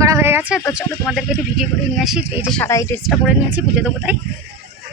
করা হয়ে গেছে। তো চলো তোমাদেরকে একটু ভিডিও করে নিয়ে আসি। এই যে সারা এই ড্রেসটা পরে নিয়েছি, পুজো দেবো তাই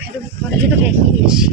একটু কলেজে তো দেখিয়ে নিয়ে আসি।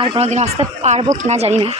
আর কোনোদিন আসতে পারবো কিনা জানি না।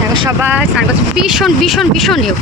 দেখো সবাই স্নান করছে, ভীষণ ভীষণ ভীষণ ঢেউ,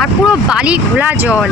আর পুরো বালি ঘোলা জল,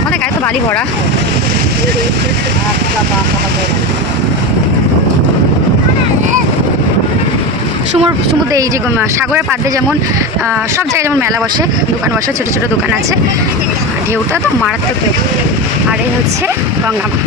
আমাদের গায়ে তো বালি ভরা। সমুদ্রে এই যে সাগরের পাড়ে যেমন সব জায়গায় যেমন মেলা বসে, দোকান বসে, ছোটো ছোটো দোকান আছে, ঢেউটা তো মারাত্মক ঢেউ। আর এই হচ্ছে গঙ্গা মা।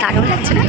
দারুণ লাগছে না?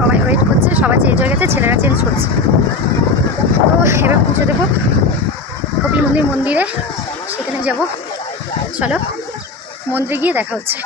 সবাই ওয়েট করছে, সবাই চেঞ্জ হয়ে গেছে, ছেলেরা চেঞ্জ করছে। তো এবার পুজো দেবো কপিল মন্দিরে, সেখানে যাব। চলো মন্দিরে গিয়ে দেখা হচ্ছে।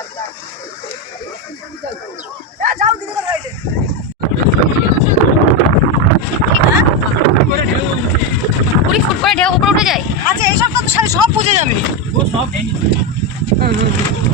কুড়ি ফুট করে ঢেউ উপরে উঠে যায়। আচ্ছা এইসব তো সব পুজো যাবে,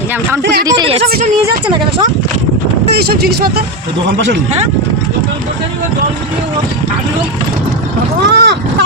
যেমন পুজো দিতে যাচ্ছে, নিয়ে যাচ্ছে না কেন সব এইসব জিনিসপত্র দোকান পাশে? হ্যাঁ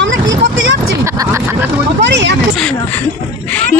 আমরা কি করতে যাচ্ছি?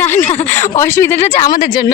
না না, অসুবিধাটা হচ্ছে আমাদের জন্য।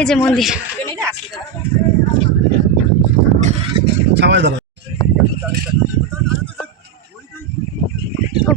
এই যে মন্দির,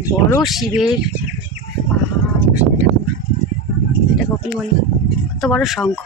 বড় শিবের, এটা কপিলমণি, কত বড় শঙ্খ।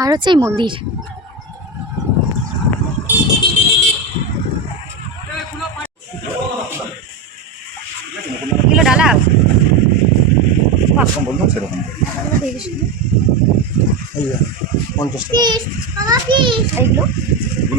আর হচ্ছে এই মন্দির। কিলো ডালা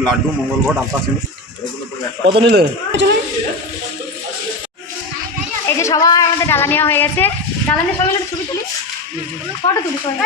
লাড্ডু মঙ্গল ঘট আলতা ছিল, কত নিলে? এই যে সবাই আমাদের ডালা নেওয়া হয়ে গেছে। ডালা নিয়ে সবাই ছবি তুলি, ফটো তুলি সবাই।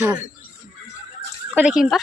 হ্যাঁ কই দেখি পা,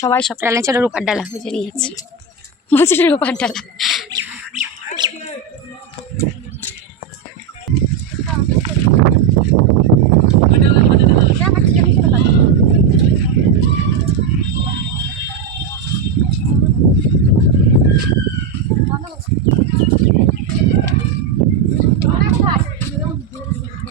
সবাই সব ডালা নিচ্ছে। রূপার ডালা বুঝে নিয়ে যাচ্ছে, বলছে রূপার ডালা।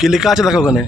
কি লেখা আছে দেখো ওখানে?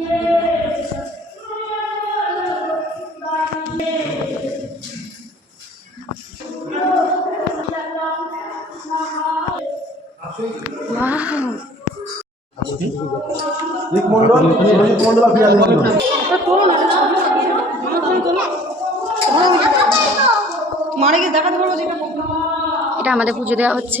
এটা আমাদের পুজো দেওয়া হচ্ছে।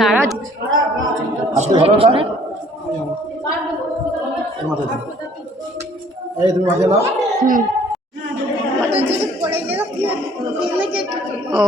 দাঁড়া ও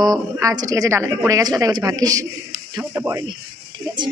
আচ্ছা ঠিক আছে, ডালাতে পড়ে গেছিলো তাই বলছি ভাগ্যিস ঠাকুরটা পড়েনি। ঠিক আছে।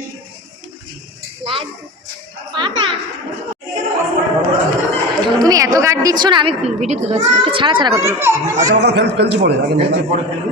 তুমি এত গার্ড দিচ্ছ না, আমি ভিডিও তুলে ধরছি, একটু ছাড়া ছাড়া করতে হবে। আচ্ছা ওখানে ফেলছি পরে আগে পরে ফেলবি।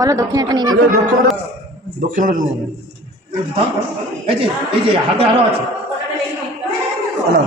বলো দক্ষিণাটা নিয়ে নিতে। দক্ষিণাটা নিয়ে নেবে। এই যে হাতে আরো আছে না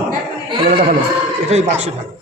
এটা ভালো, এটাই বাক্সে থাকে।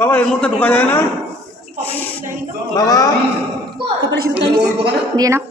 বাবা এর মধ্যে ঢোকা যায় না বাবা, দিয়ে নাও।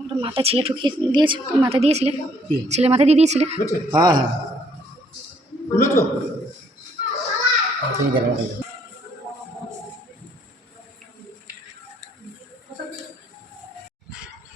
ওটা মাথায় ছেলে ঠুকিয়ে দিয়েছে, তুমি মাথায় দিয়েছিলে, ছেলে মাথায় দিয়ে দিয়েছিলে। হ্যাঁ হ্যাঁ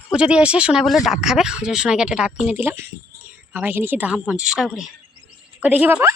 পুজো দিয়ে এসে সোনাই বললো ডাব খাবে, ওই জন্য সোনাইকে একটা ডাব কিনে দিলাম। বাবা এখানে কি দাম, 50 টাকা করে। দেখি বাবা,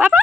বাবা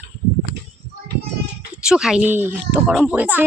কিচ্ছু খাইনি, এত গরম পড়েছে।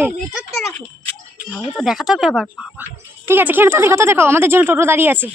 তো দেখাতে হবে আবার। বাবা ঠিক আছে, খেয়ে তো দেখো, তো দেখো আমাদের জন্য টোটো দাঁড়িয়ে আছে।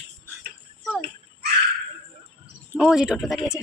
ও যে টোটো দাঁড়িয়ে আছে,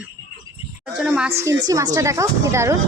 তার জন্য মাছ কিনছি। মাছটা দেখাও কি দারুণ,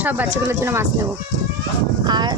সব বাচ্চাগুলোর জন্য মাছ নেবো। আর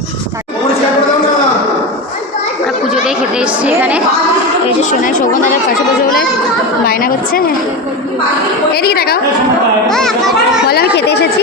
আমরা পুজো দিয়ে খেতে এসেছি এখানে। এই যে সোনাই সৌগন্ধার পাশে বসে বলে বায়না করছে। এদিকে দেখাও, বলে আমি খেতে এসেছি।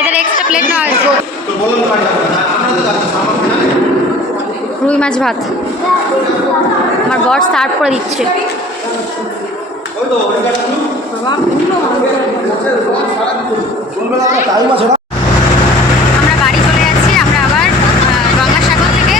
এদের এক্সট্রা প্লেট নেওয়া হয়েছে। রুই মাছ ভাত আমার বর সার্ভ করে দিচ্ছে। আমরা বাড়ি চলে যাচ্ছি। আমরা আবার গঙ্গাসাগর থেকে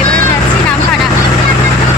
এবার যাচ্ছি নামখানা।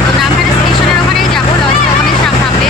তো নামখানা স্টেশনের ওখানেই যাবো, লঞ্চটা ওখানেই থামবে।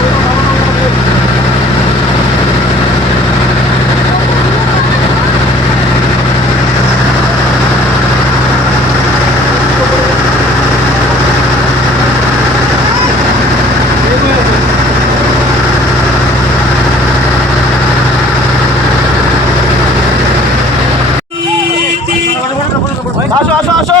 আসো আসো আসো।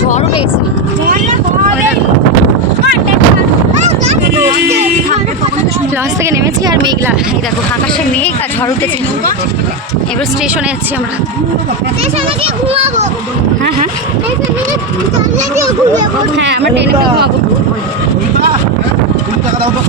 ঝড়ও পেয়েছে। লঞ্চ থেকে নেমেছি আর মেঘলা, এই দেখো আকাশে মেঘ আর ঝড় উঠেছে। এবার স্টেশনে যাচ্ছি আমরা। হ্যাঁ হ্যাঁ হ্যাঁ, আমরা ট্রেনে করে ঘুমাবো। টাকা দাও তো,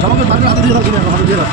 সবাইকে বাড়ি হাতে দিয়ে দাও, কিনে হাতে দিয়ে দাও।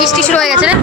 বৃষ্টি শুরু হয়ে গেছে রে।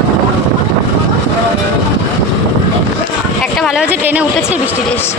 একটা ভালো হয়েছে ট্রেনে উঠেছে, বৃষ্টিটা এসছে।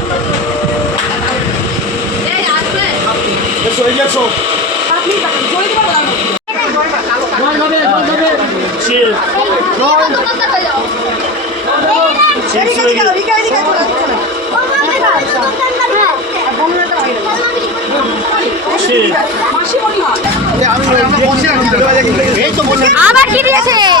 আবার কি দিয়েছেন?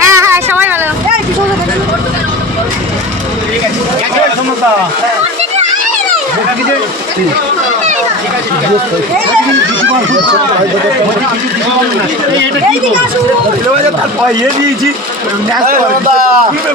হ্যাঁ হ্যাঁ সবাই ভালো।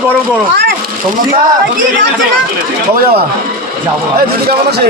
গরম গরম কবে যাবা? যাবো। দিদি কেমন আছে?